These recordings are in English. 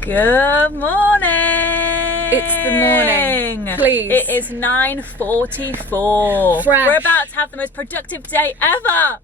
Good morning. It's the morning. Please. It is 9:44. Fresh. We're about to have the most productive day ever.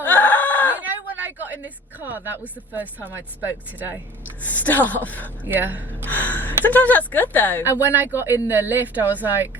You know, when I got in this car, that was the first time I'd spoke today. Stop. Yeah. Sometimes that's good though. And when I got in the lift, I was like,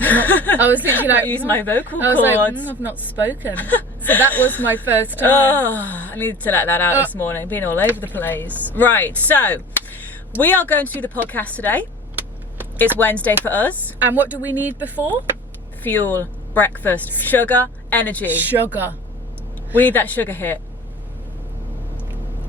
I was literally like, use my vocal I was cords. like, I've not spoken. So that was my first time. Oh, I needed to let that out this morning. Been all over the place. Right, so we are going to do the podcast today. It's Wednesday for us. And what do we need before? Fuel, breakfast, sugar, energy. Sugar. We need that sugar hit.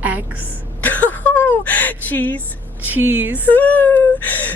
Eggs. Cheese.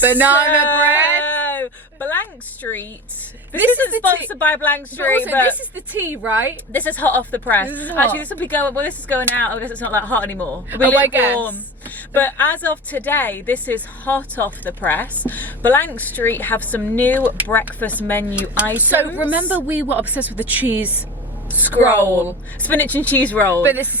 Banana bread. Blank Street. This is isn't the sponsored by Blank Street, Also, but this is the tea, right? this is hot off the press. This is hot. Actually, this will be going. Well, this is going out. I guess it's not that hot anymore. It'll be I lukewarm. guess. But as of today, this is hot off the press. Blank Street have some new breakfast menu items. So remember, we were obsessed with the cheese scroll, spinach and cheese roll. But this is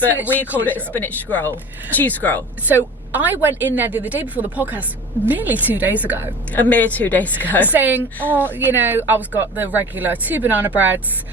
spinach we and called cheese it a roll. spinach scroll, cheese scroll. So I went in there the other day before the podcast, nearly 2 days ago, A mere 2 days ago. saying, oh, you know, I was got the regular 2 banana breads,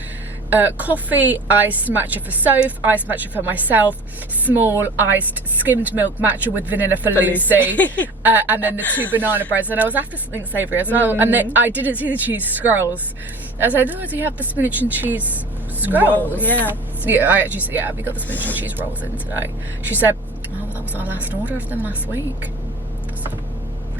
coffee, iced matcha for Soph, iced matcha for myself, small iced skimmed milk matcha with vanilla for Lucy, and then the 2 banana breads. And I was after something savoury as well. And then I didn't see the cheese scrolls. I said, oh, do you have the spinach and cheese scrolls? Yeah. So, yeah, I actually said, yeah, we got the spinach and cheese rolls in today. She said, oh, well, that was our last order of them last week.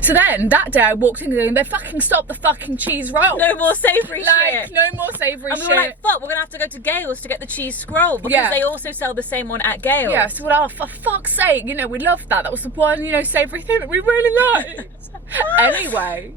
So then that day I walked in and they fucking stopped the fucking cheese roll. No more savoury Like, shit. no more savoury And shit. we were like, fuck, we're gonna have to go to Gale's to get the cheese scroll because Yeah. they also sell the same one at Gale's. Yeah, so we're like, oh, for fuck's sake, you know, we loved that. That was the one, you know, savoury thing that we really liked.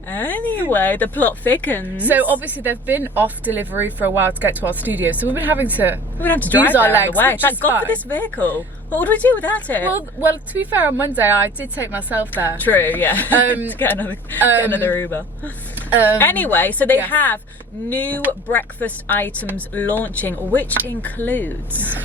Anyway, the plot thickens. So obviously they've been off delivery for a while to get to our studio, so we've been having to drive use our there on legs, the way. which Thank is God for fine. this vehicle. What would we do without it? Well, to be fair, on Monday I did take myself there. True, yeah. Um, to get another Uber. Um, Anyway, so they yes. have new breakfast items launching, which includes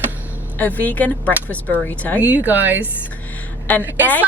a vegan breakfast burrito, you guys, an egg.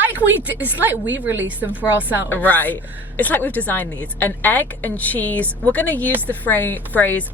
it's like we released them for ourselves. Right. It's like we've designed these. An egg and cheese. We're going to use the phrase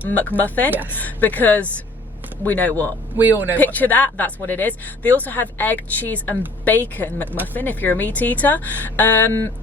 McMuffin Yes. because we know what. We all know. Picture that. That's what it is. They also have egg, cheese and bacon McMuffin if you're a meat eater.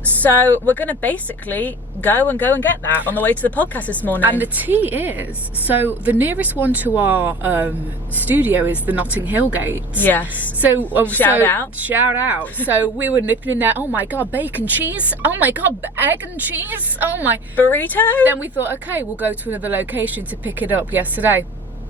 So we're going to basically go and get that on the way to the podcast this morning. And the tea is, so the nearest one to our studio is the Notting Hill Gate. Yes. So Shout out. Shout out. So we were nipping in there, oh my God, bacon, cheese. Oh my God, egg and cheese. Oh my. Burrito? Then we thought, okay, we'll go to another location to pick it up yesterday.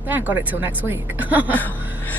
We ain't got it till next week.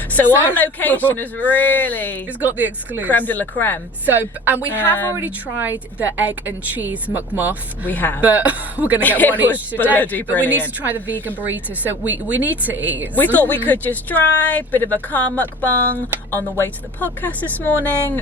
So our location is really It's got the exclusive. creme de la creme. So, and we have already tried the egg and cheese McMuff. We have. But we're going to get It one was each today. bloody But we need to brilliant. try the vegan burrito. So we need to eat. We thought we could just try, bit of a car mukbang on the way to the podcast this morning.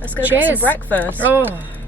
Let's go get some Cheers. breakfast. Oh.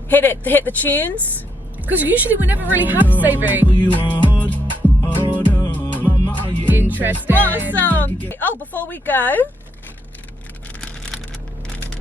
Hit the tunes. Because usually we never really have savoury. Interesting. What a song! Oh, before we go,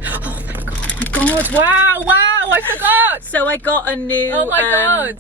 Oh my God. Wow, I forgot. so I got a new. Oh my God.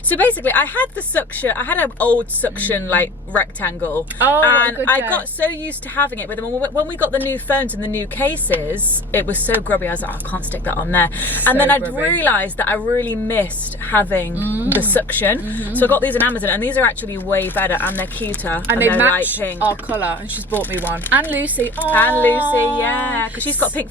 So basically, I had the suction. I had an old suction like rectangle, Oh, and good I day. got so used to having it with them. When we got the new phones and the new cases, it was so grubby. I was like, I can't stick that on there. And then I'd grubby. realised that I really missed having the suction. So I got these on Amazon, and these are actually way better, and they're cuter, And they they're match light pink. our colour. And she's bought me one. And Lucy. Oh. And Lucy, yeah, because she's got a pink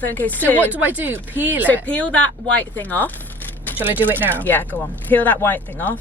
phone case too. So what do I do? Peel So it? peel that white thing off. Shall I do it now? Yeah, go on. Peel that white thing off.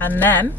And then,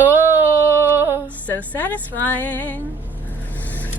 Oh. so satisfying.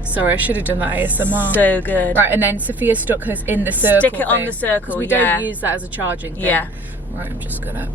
Sorry, I should have done that ASMR. So good. Right, and then Sophia stuck hers in the circle. Stick it on thing, the circle, 'cause we yeah. don't use that as a charging thing. Yeah. Right, I'm just gonna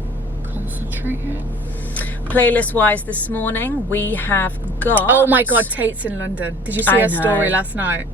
concentrate here. Playlist wise this morning, we have got... Oh my God, Tate's in London. Did you see I her know. story last night?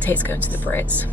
Tate's going to the Brits.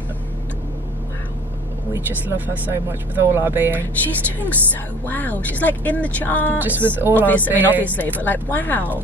We just love her so much with all our being. She's doing so well. She's like in the charts. Just with all our obviously, I mean, being. obviously, but like, wow.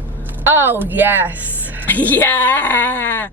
Oh, yes. Yeah.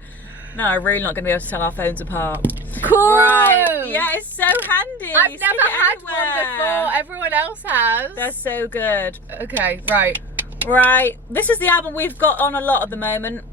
No, I'm really not going to be able to tell our phones apart. Cool. Right. Yeah, it's so handy. I've Stick never it had anywhere. one before. Everyone else has. They're so good. Okay, right. Right. This is the album we've got on a lot at the moment.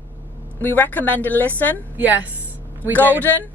We recommend a listen. Yes. We Golden.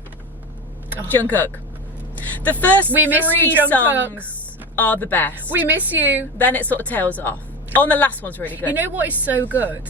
do. Jungkook. The first We miss three you, Jungkook. songs are the best. We miss you. Then it sort of tails off. Oh, and the last one's really good. You know what is so good?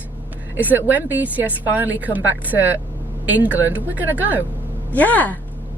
Is that when BTS finally come back to England, we're going to go. Yeah.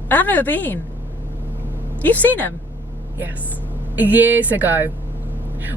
I've never been. You've seen them? Yes. Years ago.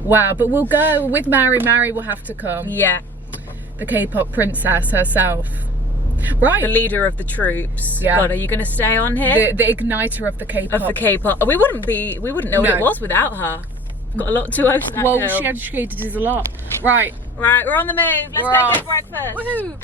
Wow, but we'll go with Mary. Mary will have to come. Yeah. The K-pop princess herself. Right. The leader of the troops. Yeah. God, are you going to stay on here? The igniter of the K-pop. Of the K-pop. We wouldn't know what No. it was without her. Got a lot to owe to that Well, girl. she educated us a lot. Right. Right, we're on the move. Let's We're go off. get breakfast. Woohoo.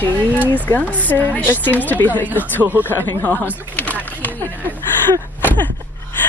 She's gone. There seems to be the tour going I on. was looking at that queue, you know.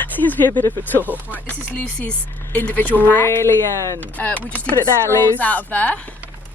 Seems to be a bit of a tour. Right, this is Lucy's individual bag. Brilliant. We just Put need it there, straws Luce. out of there.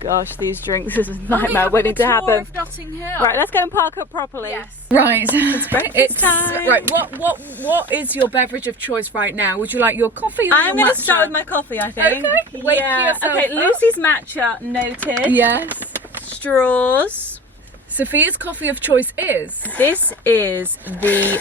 Gosh, these drinks is a nightmare waiting to happen. Notting Hill. Right, let's go and park up properly. Yes. Right. It's time. right. What is your beverage of choice right now? Would you like your coffee or I'm your going to matcha? start with my coffee, I think. Okay. Wake yeah. yourself Okay, up. Lucy's matcha noted. Yes. Straws. Sophia's coffee of choice is This is the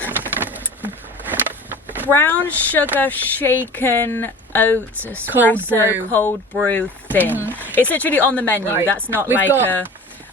brown sugar shaken oat espresso cold brew thing. It's literally on the menu. Right. That's not We've like got a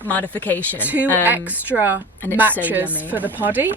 modification. 2 extra and it's so matches yummy. for the poddy.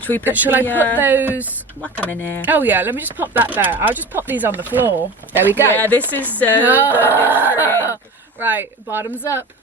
Should we put Shall I put those? Whack them in here. Oh yeah, let me just pop that there. I'll just pop these on the floor. There we go. Yeah, this is so good. Right, bottoms up.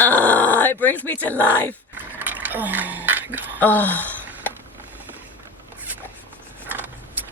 Ah, it brings me to life. Oh my god.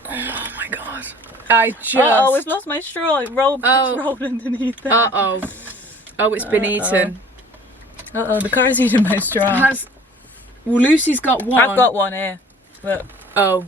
Oh my god. I just. Oh, we've lost my straw. It rolled Oh. underneath there. Uh-oh. Oh, it's been eaten. Uh-oh, the car's eating my straw. Well, Lucy's got one. I've got one here. Look. Oh.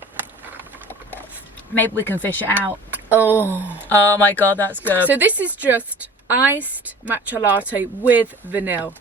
Maybe we can fish it out. Oh. Oh my god, that's good. So this is just iced matcha latte with vanilla.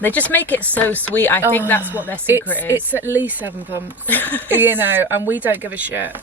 They just make it so sweet. I think that's what their secret is. It's at least 7 pumps, you know, and we don't give a shit.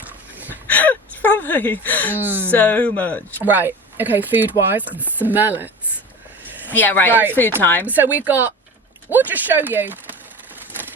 It's probably so much. Right. Okay, food-wise, I can smell it. Yeah, right. It's food time. So we've got, we'll just show you.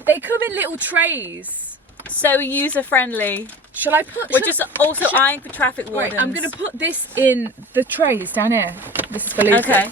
They come in little trays. So user friendly. Shall I put... We're just also eyeing for traffic wardens. Wait, I'm going to put this in the trays down here. This is for Lucy. Okay.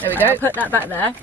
There we go. I'll put that back there.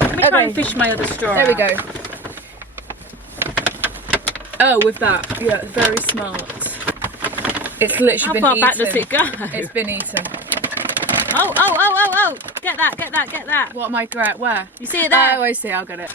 Let me try and fish my other straw There we out. go. Oh, with that. Yeah, very smart. It's literally How been far eaten. back does it go? It's been eaten. Oh. Get that. What am I at? Where? You see it there? Oh, I see. I'll get it.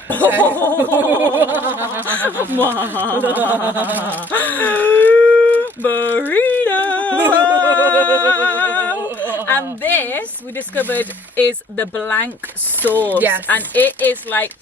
Burrito. And this, we discovered, is the blank sauce. Yes. And it is like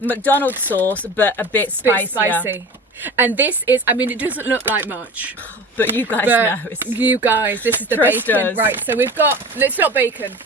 McDonald's sauce, but a bit spicier. Bit spicy. And this is, I mean, it doesn't look like much. But you guys But know. It's you guys, this is the Trust bacon. us. Right, so we've got, it's not bacon.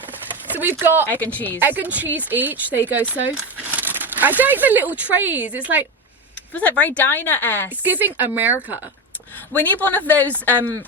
So we've got egg and cheese. egg and cheese each. There you go, so. I don't like the little trays. It's like, It was like very diner-esque. it's giving America. We need one of those trays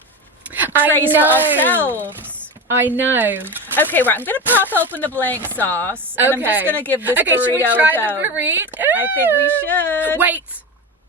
for ourselves. I know. Okay, right. I'm going to pop open the blank sauce. And I'm just going to give this Okay, burrito should we a try go. the burrito? I think we should. Wait.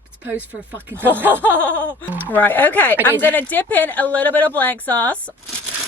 Let's pose for a fucking thumbnail. Right, okay. I'm did. going to dip in a little bit of blank sauce.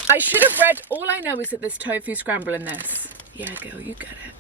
I should have read, all I know is that there's tofu scramble in this. Yeah, girl, you get it.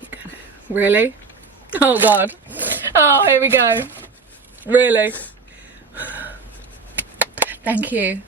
You get it. Really? Oh, God. Oh, here we go. Really? Thank you.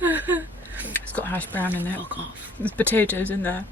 It's got hash brown in it. Fuck off. There's potatoes in there.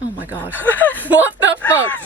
Oh, my God. What the fuck?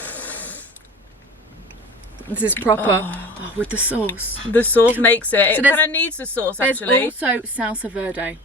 This is proper. Oh, with the sauce. The sauce makes it. So It there's- kind of needs the sauce, There's actually. also salsa verde.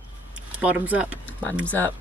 Bottoms up. Bottoms up.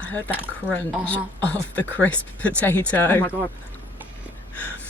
I heard that crunch Uh-huh. of the crisp potato. Oh, my God.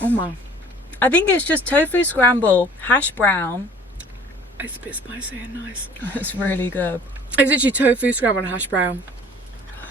Oh, my. I think it's just tofu scramble, hash brown, It's a bit spicy and nice. It's really good. It's literally tofu scrambled and hash brown.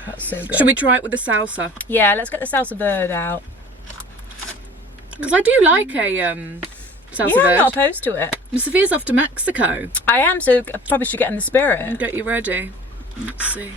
That's so good. Should we try it with the salsa? Yeah, let's get the salsa verde out. Because I do like a salsa verde. I'm not opposed to it. And Sophia's off to Mexico. I am, so I probably should get in the spirit. Get you ready. Let's see.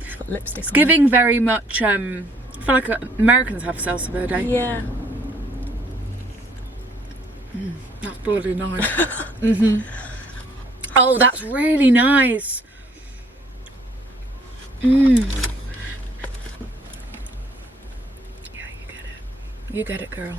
It's got lipstick on Giving very much, I feel like Americans have salsa verde. it. Yeah. That's bloody nice. Oh, that's really nice. Yeah, you get it. You get it, girl.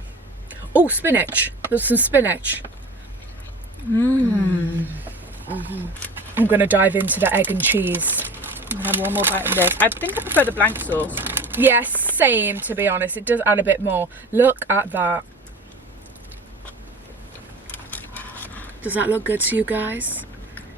Oh, spinach. There's some spinach. I'm gonna dive into the egg and cheese. I'm gonna have one more bite of this. I think I prefer the blank sauce. Yes, same, to be honest. It does add a bit more. Look at that. Does that look good to you guys?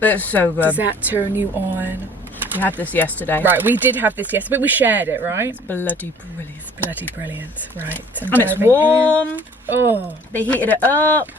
It's so good. Does that turn you on? We had this yesterday. Right, we did have this yesterday, but we shared it, right? Bloody brilliant. It's bloody brilliant. Right. And it's warm. Oh. They heated it up.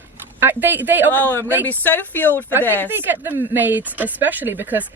Oh, I'm going to be so fueled for this. I think they get them made especially because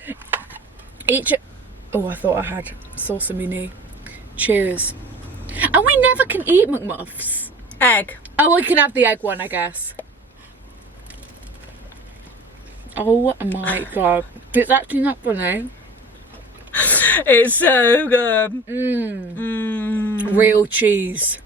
each... Oh, I thought I had sauce in my knee. Cheers. And we never can eat McMuffs. Egg. Oh, we can have the egg one, I guess. Oh my god. It's actually not funny. It's so good. Real cheese.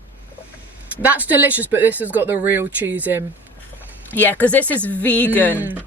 That's delicious, but this has got the real cheese in. Yeah, because this is vegan.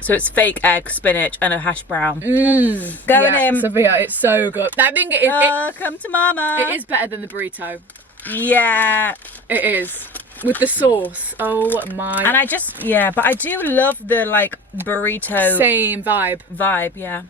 So it's fake egg, spinach, and a hash brown. Going in. Sophia, it's so good. I think it is. Come to mama. It is better than the burrito. Yeah. It is. With the sauce. Oh my. And I just, but I do love the like burrito Same vibe. yeah.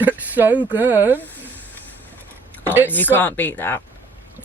It's so good. Oh, you can't beat that.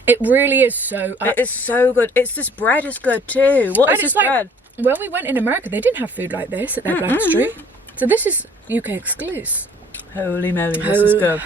It really is so. It is so good. It's this bread is good too. What And is this it's like, bread? when we went in America, they didn't have food like this at their Black Street. So this is UK exclusive. Holy moly, this is good.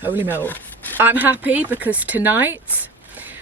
Holy moly. I'm happy because tonight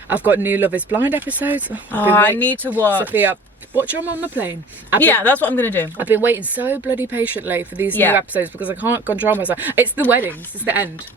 I've got new Love is Blind episodes. I need to watch. Sophia, watch them on the plane. That's what I'm going to do. I've been waiting so bloody patiently for these new episodes because I can't control myself. It's the weddings. It's the end.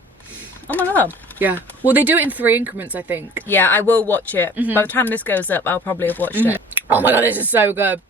Oh my god. Yeah. Well, they do it in 3 increments, I think. Yeah, I will watch it. By the time this goes up, I'll probably have watched it. Oh my god, this is so good.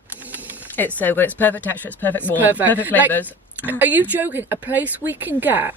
It's so good. It's perfect texture. It's perfect warmth. Perfect flavours. Like, are you joking? A place we can get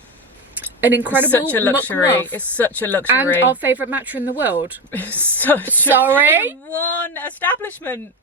an incredible Such a luxury. McMuff It's such a luxury. and our favourite matcha in the world. Sorry? One establishment.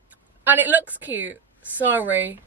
And it looks cute. Sorry.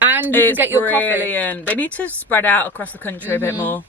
And you can get your brilliant. coffee. They need to spread out across the country a bit more.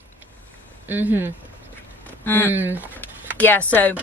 Yeah, so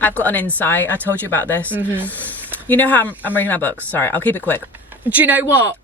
I've got an insight. I told you about this. You know how I'm reading my books. Sorry, I'll keep it quick. Do you know what?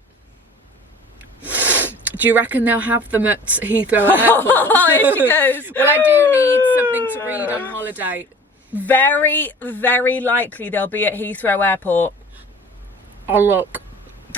Do you reckon they'll have them at Heathrow Airport? Here she goes. Well, I do need something to read on holiday. Very, very likely they'll be at Heathrow Airport. Oh, look.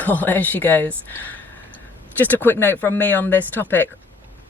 Oh, there she goes. Just a quick note from me on this topic.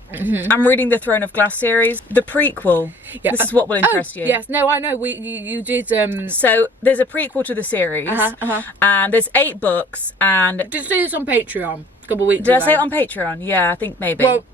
I'm reading the Throne of Glass series, the prequel. Yeah. This is what will interest you. Yes, no, I know. You did. So there's a prequel to the series, and there's 8 books. And Did you do this on Patreon a couple of weeks did ago? I say it on Patreon? Yeah, I think maybe. Well,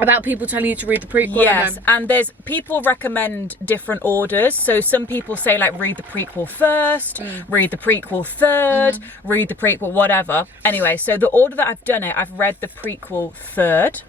about people telling you to read the prequel. Yes, and there's people recommend different orders. So some people say like read the prequel first, read the prequel third, read the prequel whatever. Anyway, so the order that I've done it, I've read the prequel third.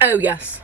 Oh yes,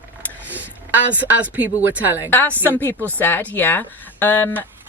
as people were telling. As some people said, yeah.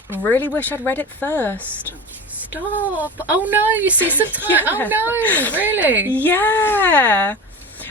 Really wish I'd read it first. Stop! Oh no, you see sometimes. Yeah. Oh no, really? Yeah.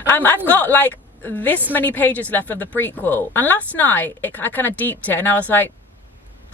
I've got like this many pages left of the prequel, and last night I kind of deeped it, and I was like,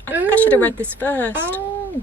I think I should have read this first. Oh,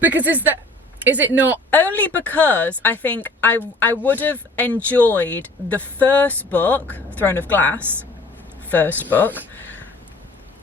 because is it not? Only because I think I would have enjoyed the first book, Throne of Glass, first book,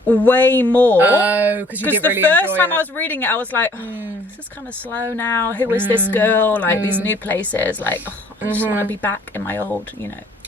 way more. Oh, because you didn't really the first enjoy time it. I was reading it, I was like, this is kind of slow now. Who is this girl? Like these new places. Like, I just want to be back in my old,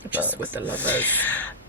Just with the lovers.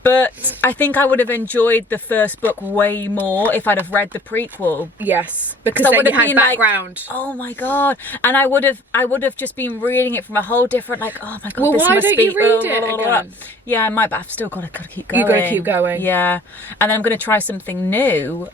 But I think I would have enjoyed the first book way more if I'd have read the prequel. Yes, because I then would you have had been like, background. oh my god, and I would have just been reading it from a whole different, like, oh my god. Well, this why must don't be, you read it again? Yeah, I might, but I've still got to keep going. You got to keep going. Yeah, and then I'm going to try something new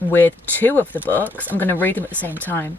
with 2 of the books. I'm going to read them at the same time.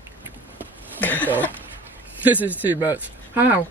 This is too much. How?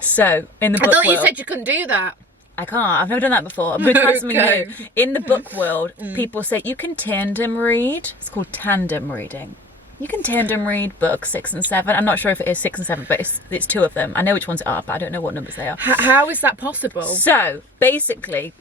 So in the book I thought you world, said you couldn't do that. I can't. I've never done that before. I'm going to try something Okay. new. In the book world, people say you can tandem read. It's called tandem reading. You can tandem read books 6 and 7. I'm not sure if it is 6 and 7, but it's 2 of them. I know which ones are, but I don't know what numbers they are. How is that possible? So basically,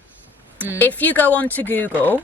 if you go onto Google,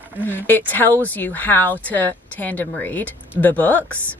it tells you how to tandem read the books,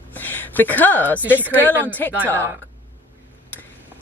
because Did she this create girl them on like TikTok. that?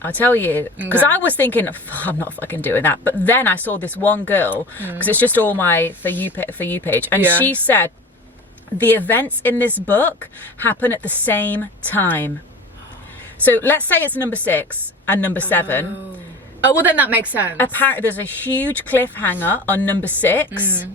I'll tell you, because Okay. I was thinking, I'm not fucking doing that. But then I saw this one girl, because it's just all my for you page, and Yeah. she said the events in this book happen at the same time. So let's say it's number 6 and number 7. Oh, well then that makes sense. Apparently, there's a huge cliffhanger on number 6,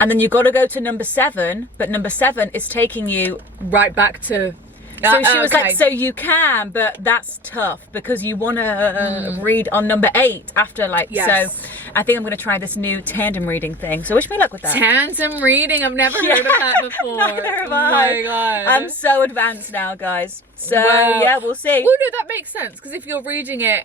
and then you got to go to number 7. But number 7 is taking you. Right back to... So she was okay. like, so you can, but that's tough because you want to read on number 8 after, like, Yes. so I think I'm going to try this new tandem reading thing. So wish me luck with that. Tandem reading. I've never heard of that before. Neither have Oh I. my god. I'm so advanced now, guys. So Wow. yeah, we'll see. Well, no, that makes sense, because if you're reading it,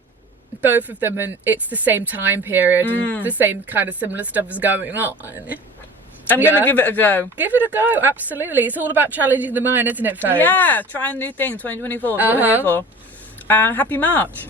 both of them, and it's the same time period and the same kind of similar stuff is going on. I'm Yeah. going to give it a go. Give it a go, absolutely. It's all about challenging the mind, isn't it, folks? Yeah, trying new things. 2024 is what we're here for. Happy March.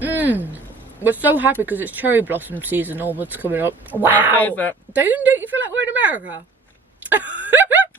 We're so happy because it's cherry blossom season almost coming up. Wow. Our favourite. Don't you feel like we're in America?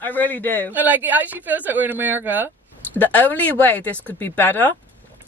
I really do. Like, it actually feels like we're in America. The only way this could be better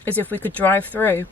is if we could drive through.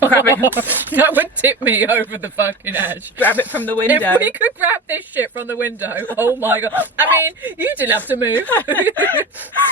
grab That would tip me over the fucking edge. it from the window. If we could grab this shit from the window, oh my god. I mean, you didn't have to move.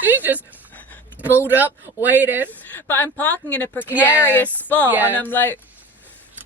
She just pulled up, waited. But I'm parking in a precarious spot, and I'm like,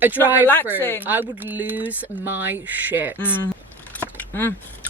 A not drive relaxing. through. I would lose my shit.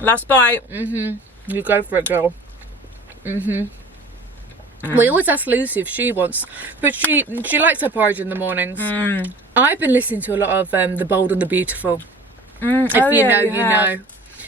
last bite. You go for it, girl. We always ask Lucy if she wants, but she likes her porridge in the mornings. I've been listening to a lot of The Bold and the Beautiful. If you know, you know.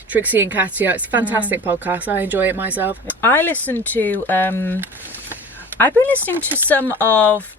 Trixie and Katia. It's a fantastic podcast. I enjoy it myself. I listen to. I've been listening to some of.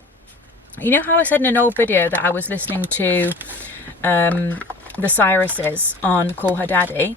You know how I said in an old video that I was listening to the Cyruses on Call Her Daddy?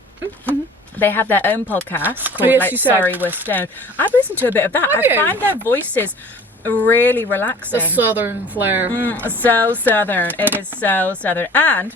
They have their own podcast called yes, like you said. Sorry We're Stoned. I've listened to a bit of that. Have I you? find their voices really relaxing. The southern flair. So southern. It is so southern. And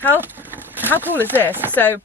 how cool is this? So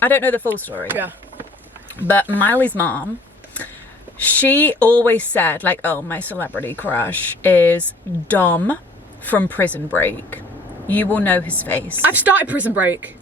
I don't know the full story. Yeah. But Miley's mom, she always said, like, oh, my celebrity crush is Dom from Prison Break. You will know his face. I've started Prison Break.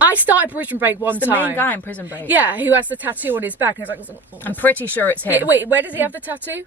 I started Prison Break one the time. main guy in Prison Break. Yeah, who has the tattoo on his back. And it's like, I'm pretty sure it's him. wait, where does he have the tattoo?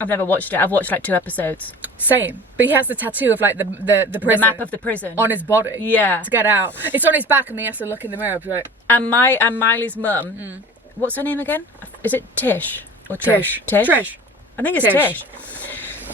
I've never watched it. I've watched like 2 episodes. Same. But he has the tattoo of like the prison. The map of the prison. on his body. Yeah. To get out. It's on his back and he has to look in the mirror. Be like, And Miley's mum, what's her name again? Is it Tish? Or Trish? Trish. I think it's Tish.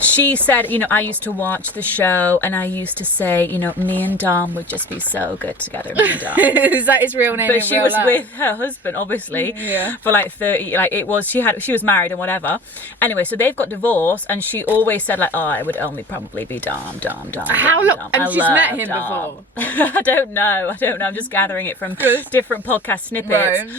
She said, you know, I used to watch the show and I used to say, you know, me and Dom would just be so good together, me and Dom. Is that his real name? But in she real was life? with her husband, obviously, for like 30, like it was, she was married and whatever. Anyway, so they've got divorced and she always said like, oh, I would only probably be Dom. How long? Dom. And I she's love met him Dom. before. I don't know. I'm just gathering it from different podcast snippets.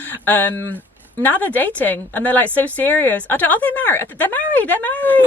Right. Now they're dating and they're like so serious. Are they married? They're married.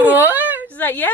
What? She's like, yeah.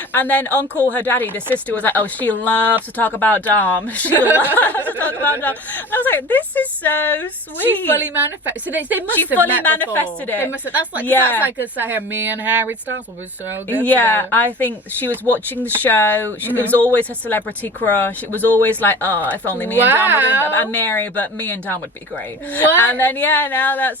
And then on Call Her Daddy, the sister was like, oh, she loves to talk about Dom. She loves to talk about Dom. I was like, this is so sweet. She fully manifested. So they must She have fully met manifested before. it. They must have, that's like a say me and Harry Styles will be so good. Yeah, together. I think she was watching the show. It was always her celebrity crush. It was always like, oh, if only me and Dom would be married, but me and Dom would be great. What? And then, yeah, now that's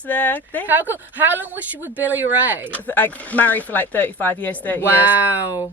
their thing. How cool. How long was she with Billy Ray? Like, married for like 35 years, 30 years. Wow.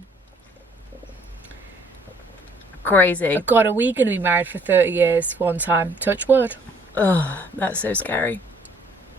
Crazy. God, are we going to be married for 30 years one time? Touch wood. Oh, that's so scary.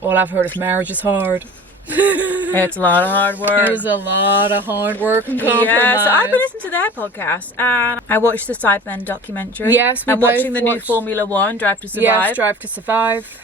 All I've heard is marriage is hard. It's a lot of hard work. There's a lot of hard work and compromise. Yeah, so I've been listening to their podcast and I watched the Sidemen documentary. Yes, I'm watching the new Formula One, Drive to Survive. Yes, Drive to Survive.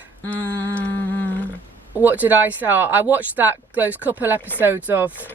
What did I say? I watched those couple episodes of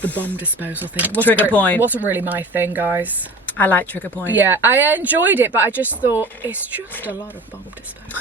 the bomb disposal thing. Trigger Point. Wasn't really my thing, guys. I like Trigger Point. Yeah, I enjoyed it, but I just thought it's just a lot of bomb disposal.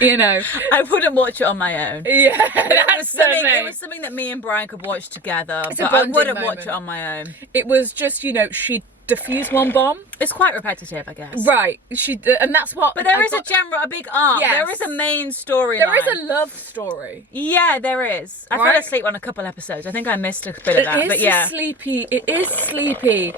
You know, I wouldn't watch it on my own. Yeah, It was something that me and Brian could watch together, It's a but I bonding wouldn't moment. watch it on my own. It was just, you know, she defused one bomb. It's quite repetitive, I guess. Right, and that's what. But there is a big arc. Yes. There is a main storyline. There is a love story. Yeah, there is. I fell Right? asleep on a couple episodes. I think I missed a bit of that, but yeah. It is sleepy.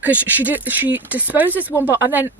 Because she disposes one bomb and then,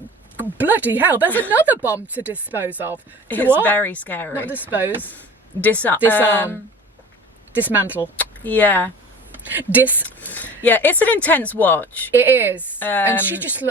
bloody hell, there's another bomb to dispose of. It's what? very scary. Not dispose. Disarm. Dismantle. Yeah. Yeah, it's an intense watch. It is. And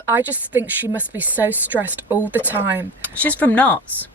I just think she must be so stressed all the time. She's from Notts.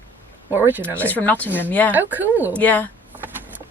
What, originally? She's from Nottingham, yeah. Oh, cool. Yeah.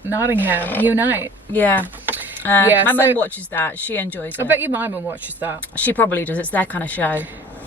Nottingham, unite. Yeah. Yeah, my so- mum watches that. She enjoys it. I bet you my mum watches that. She probably does. It's their kind of show.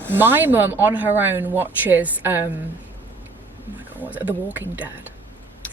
My mum, on her own, watches, oh my God, what was it? The Walking Dead.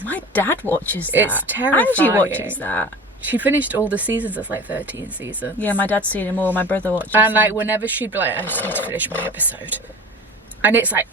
My dad watches that. It's terrifying. Angie watches that. She finished all the seasons. That's like 13 seasons. Yeah, my dad's seen them all. My brother watches And like them. whenever she'd be like, I just need to finish my episode. And it's like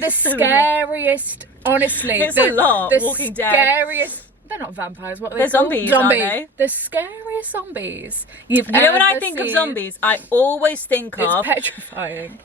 the scariest, honestly. It's a lot, The Walking Dead. scariest, they're not vampires, what are they They're called? zombies, aren't they? The scariest zombies you've You know, when I ever think of seen. zombies, I always think It's of... petrifying.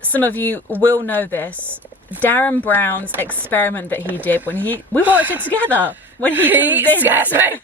Some of you will know this. Darren Brown's experiment that he did when we watched it together. When he scares me.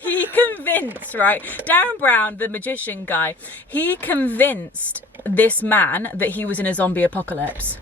He convinced, right? Darren Brown, the magician guy, he convinced this man that he was in a zombie apocalypse.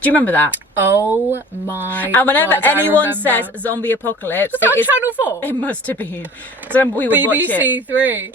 Do you remember that? Oh my And whenever God, I anyone remember. says zombie apocalypse, Was that on it is- Channel 4? It must have been. 'Cause I remember we would watch it. BBC Three.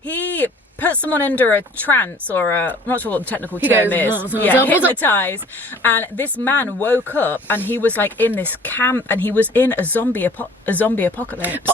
He put someone under a trance or I'm not sure what the technical term goes, is. Yeah, hypnotized. And this man woke up and he was like in this camp and he was in a zombie apocalypse.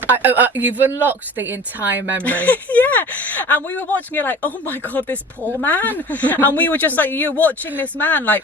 You've unlocked the entire memory. Yeah. And we were watching it like, oh my God, this poor man. And we were just like, you're watching this man like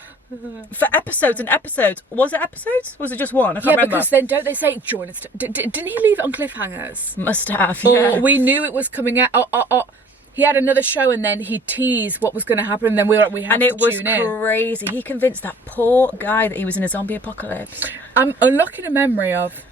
for episodes and episodes. Was it episodes? Was it just one? I can't remember. Because then don't they say join us? Didn't he leave it on cliffhangers? Must have, yeah. Or we knew it was coming out. He had another show and then he teased what was going to happen, and then we had And to it was tune in. crazy. He convinced that poor guy that he was in a zombie apocalypse. I'm unlocking a memory of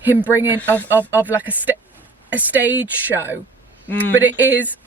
him bringing of like a stage show, but it is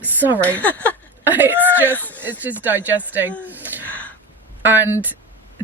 sorry, it's just digesting, and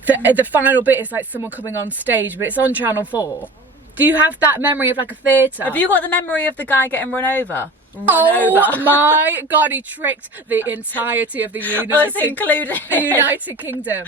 the final bit is like someone coming on stage, but it's on Channel 4. Do you have that memory of like a theatre? Have you got the memory of the guy getting run over? Oh my God, he tricked the entirety of the Us included. United Kingdom.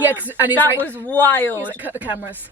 Yeah, and he's That like, was he was wild. like, cut the cameras.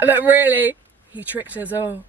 But really, he tricked us all.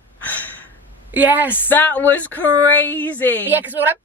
Yes. That was crazy. Yeah, because we were like,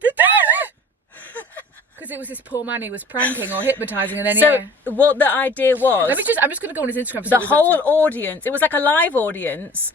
because it was this poor man he was pranking or hypnotising, and then So what the idea was, I'm just going to go on his Instagram. the whole audience, it was like a live audience,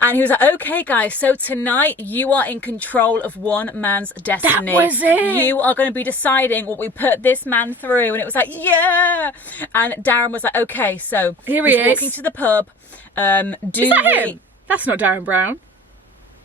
and he was like, okay guys, so tonight you are in control of one man's destiny. That was it. You are going to be deciding what we put this man through. And it was like, yeah. And Darren was like, okay, so Here he he's is. walking to the pub. Is that him? That's not Darren Brown.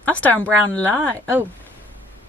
That's Darren Brown live. Oh,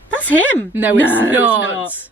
that's him. No, it's not.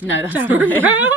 No, that's not him.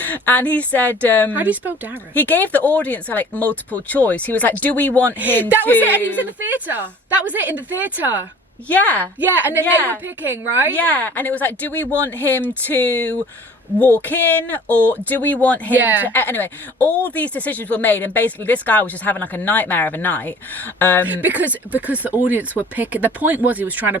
And he said, How do you spell Darren? he gave the audience like multiple choice. He was like, do we want him That to... was it, and he was in the theatre. That was it, in the theatre. Yeah. Yeah, and then Yeah. they were picking, right? Yeah, and it was like, do we want him to walk in or do we want him to... Anyway, all these decisions were made and basically this guy was just having like a nightmare of a night. Because the audience were picking. The point was he was trying to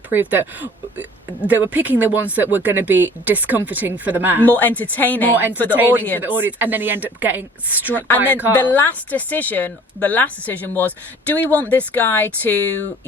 prove that they were picking the ones that were going to be discomforting for the man, More entertaining for the audience. and then he ended up getting struck by And then a car. the last decision was, do we want this guy to,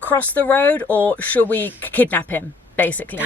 cross the road or should we kidnap him? basically.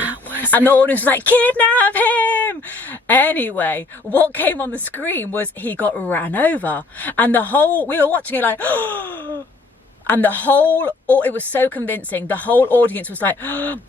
And the audience was like, kidnap him! Anyway, what came on the screen was he got ran over. And we were watching it like, and it was so convincing. The whole audience was like,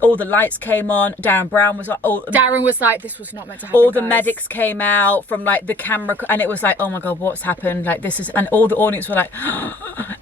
all the lights came on. Darren Brown was like, Darren was like, this was not meant to happen. all the medics came out from like the camera, and it was like, oh my God, what's happened? Like and all the audience were like,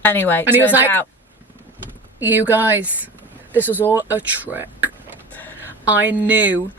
anyway. And he was like, you guys, this was all a trick. I knew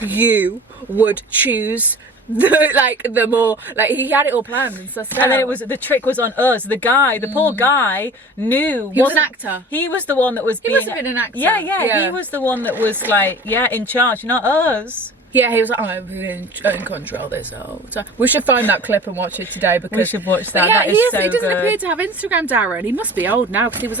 you would choose the more, like, he had it all planned and sussed out. And then the trick was on us. The poor guy knew. He was an actor. He was the one that was He must have been an actor. Yeah. He was the one that was like, in charge, not us. Yeah, he was like, I'm in control this whole time. We should find that clip and watch it today because we should watch that. Yeah, that is so he doesn't good. appear to have Instagram, Darren. He must be old now because he was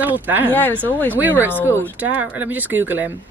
old then. Yeah, he was always. We were at school. old. Darren, let me just Google him.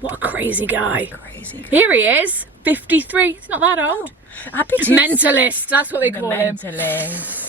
What a crazy guy. Crazy guy. Here he is, 53. He's not that old. Happy to Mentalist. That's what they call him. Mentalist.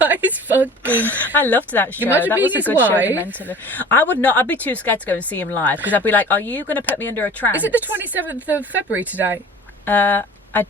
That is fucking. I loved that show. Imagine That being was a his good show, wife. The Mentalist. I would not. I'd be too scared to go and see him live because I'd be like, "Are you going to put me under a trance?" Is it the 27th of February today? It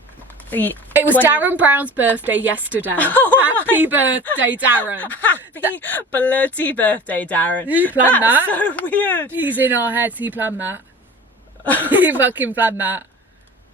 It was Darren Brown's birthday yesterday. Happy birthday, Darren. Happy bloody birthday, Darren. He planned that. So weird. He's in our heads. He planned that. He fucking planned that.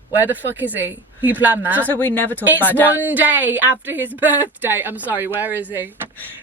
Where the fuck is he? He planned that. So we never talk It's about Darren. one day after his birthday. I'm sorry, where is he?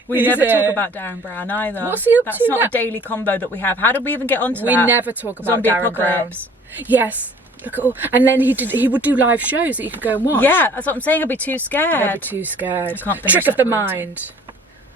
We He's never here. talk about Darren Brown either. What's he up That's to not now? a daily combo that we have. How did we even get onto We that? never talk about Zombie Darren Brown. apocalypse. Yes. Look at all. And then he would do live shows that you could go and watch. Yeah, that's what I'm saying. I'd be too scared. I'd be too scared. I can't finish Trick of that the routine. mind.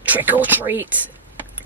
Trick or treat.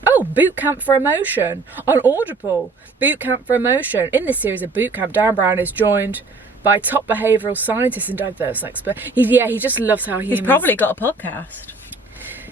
Oh, Boot Camp for Emotion on Audible. Boot Camp for Emotion. In this series of Boot Camp, Darren Brown is joined by top behavioural scientists and diverse experts. He just loves how He's probably got a podcast.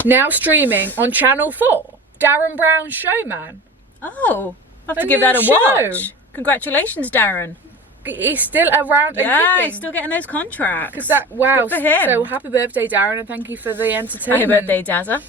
Now streaming on Channel 4. Darren Brown Showman. Oh, I'll have to A give that a new show. watch. Congratulations, Darren. He's still around and Yeah, kicking. he's still getting those contracts. Wow. Good for him. So happy birthday, Darren, and thank you for the entertainment. Happy birthday, Dazza.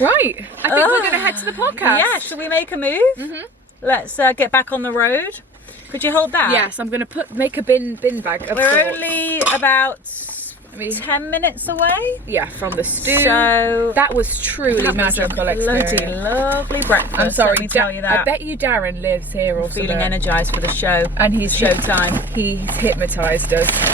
Right. I think we're going to head to the podcast. Yeah, shall we make a move? Mm-hmm. Let's get back on the road. Could you hold that? Yes, I'm going to make a bin bag of We're sorts. only about 10 minutes away. Yeah, from the stew. So that was truly that was magical a bloody experience. lovely breakfast. I'm sorry, let me tell you that. I bet you Darren lives here or Feeling energised for the show. and he's Showtime. He's hypnotised us.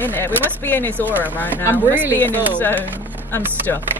In it. We must be in his aura right now. I'm We must really be in full. his zone. I'm stuffed.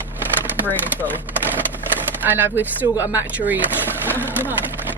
I'm really full. And we've still got a match each.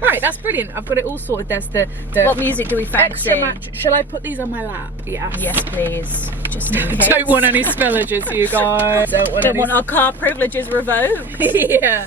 Right, that's brilliant. I've got it all sorted. There's the What music do we fancy? extra match. Shall I put these on my lap? Yes. Yes, please. Just in case. Don't want any spillages, you guys. Don't want our car privileges revoked. Yeah.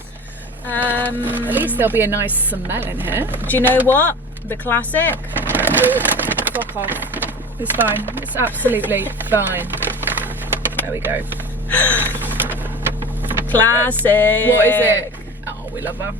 At At least there'll be a nice smell in here. do you know what? The classic. Fuck off. It's fine. It's absolutely fine. There we go. Classic. What is it? Oh, we love her.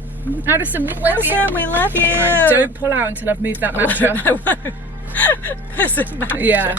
Addison, we love you. Addison, we love you. Right, don't pull out until I've moved that matcha. I won't. There's a match. Yeah.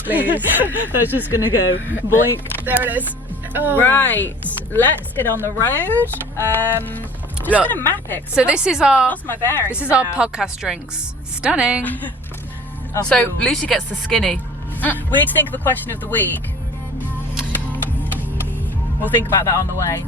Please. That's just gonna go boink. There it is. Oh. Right, let's get on the road. Just Look, gonna map it. So this is our Lost my bearings this is our now. podcast drinks. Stunning. Oh, So cool. Lucy gets the skinny. we need to think of a question of the week. We'll think about that on the way.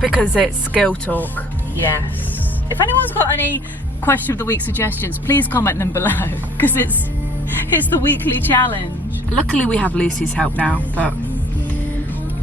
Because it's skill talk. Yes. If anyone's got any question of the week suggestions, please comment them below because it's the weekly challenge. Luckily we have Lucy's help now, but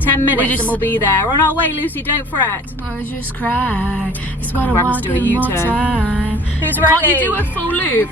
10 minutes just- and we'll be there. On our way, Lucy, don't fret. I just cry. It's what I Grab us want to a in more U-turn. time. Who's Can't ready? you do a full loop?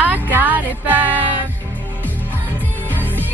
I got it bad.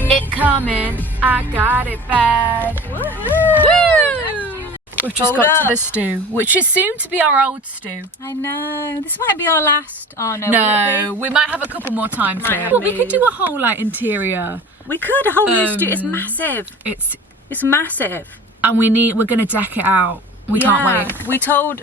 It coming. I got it bad. Woohoo! We've just Hold got to up. the stew, which is soon to be our old stew. I know. This might be our last. Oh no. No, will it we might have a couple more times Might here. have But we could me. do a whole like interior. be? We could. A whole new studio. It's Um, massive. It's It's massive. and we're gonna deck it out. We can't wait. We told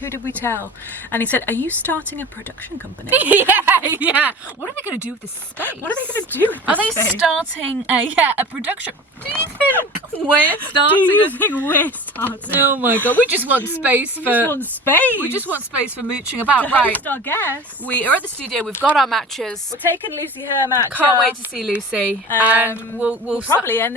who did we tell? And he said, "Are you starting a production company?" Yeah, Yeah. What are they going to do with this space? What are they going to do with Are this they space? starting a production? Do you think we're starting? Do you think we're starting? Oh my god, we just want space for. We just want space. We just want space for mooching about. to Right. host our guests. We are at the studio. We've got our matches. We're taking Lucy her match. Can't wait to see Lucy. And we'll probably end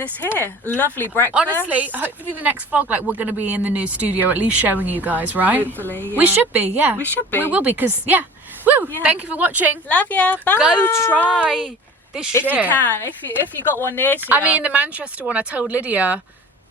this here. Lovely breakfast. honestly, hopefully the next vlog, like, we're going to be in the new studio, at least showing you guys, right? Hopefully, yeah. We should be, yeah. We should be. We will be, because, yeah. Woo! Yeah. Thank you for watching. Love you. Bye. Go try this shit. If you can. If you got one near to you. I mean, the Manchester one, I told Lydia,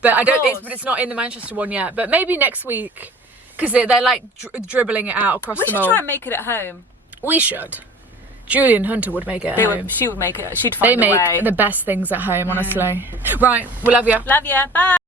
but it's not in the Manchester one yet. But maybe next week, because they're like dribbling it out across we the should mall. try and make it at home. We should. Julian Hunter would make it at home. She would make it. She'd They find a way. make the best things at home, honestly. Right, we love you. Love you. Bye.